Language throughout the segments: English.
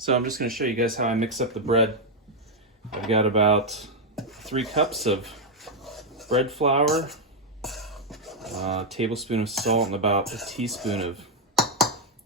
So I'm just going to show you guys how I mix up the bread. I've got about 3 cups of bread flour, a tablespoon of salt, and about a teaspoon of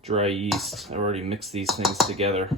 dry yeast. I already mixed these things together.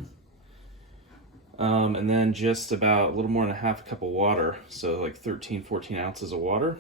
And then just about a little more than a half a cup of water, so like 13-14 ounces of water.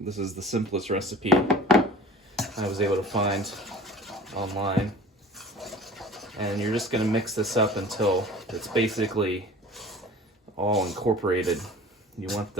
This is the simplest recipe I was able to find online. And you're just going to mix this up until it's basically all incorporated. You want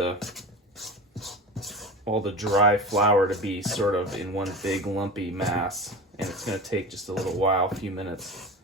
all the dry flour to be sort of in one big lumpy mass, and it's going to take just a little while, a few minutes.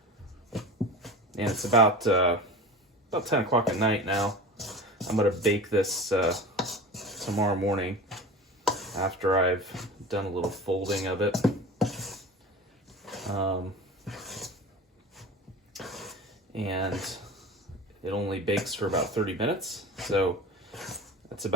And it's about 10 o'clock at night now. I'm going to bake this tomorrow morning after I've done a little folding of it. And it only bakes for about 30 minutes, so that's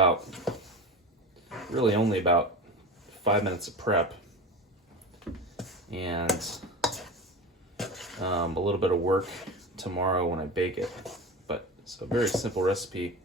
really only about 5 minutes of prep and a little bit of work tomorrow when I bake it. But it's a very simple recipe.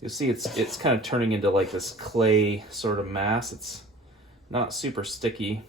You'll see it's kind of turning into like this clay sort of mass. It's not super sticky.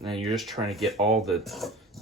And you're just trying to get all the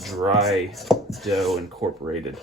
dry dough incorporated.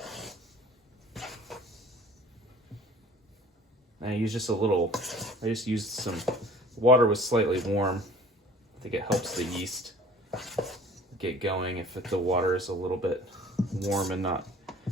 And I just used some water was slightly warm. I think it helps the yeast get going if the water is a little bit warm and not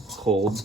cold.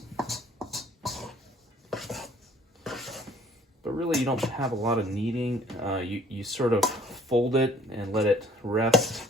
But really you don't have a lot of kneading. You sort of fold it and let it rest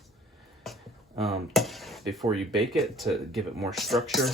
before you bake it to give it more structure.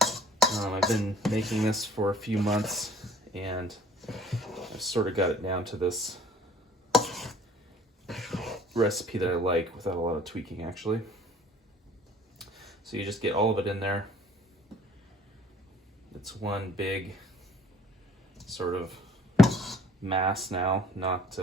I've been making this for a few months and I've sort of got it down to this recipe that I like without a lot of tweaking, actually. So you just get all of it in there. It's one big sort of mass now, not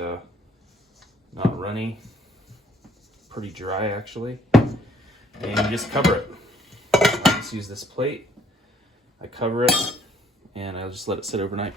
runny, pretty dry actually. And you just cover it. I just use this plate, I cover it, and I'll just let it sit overnight.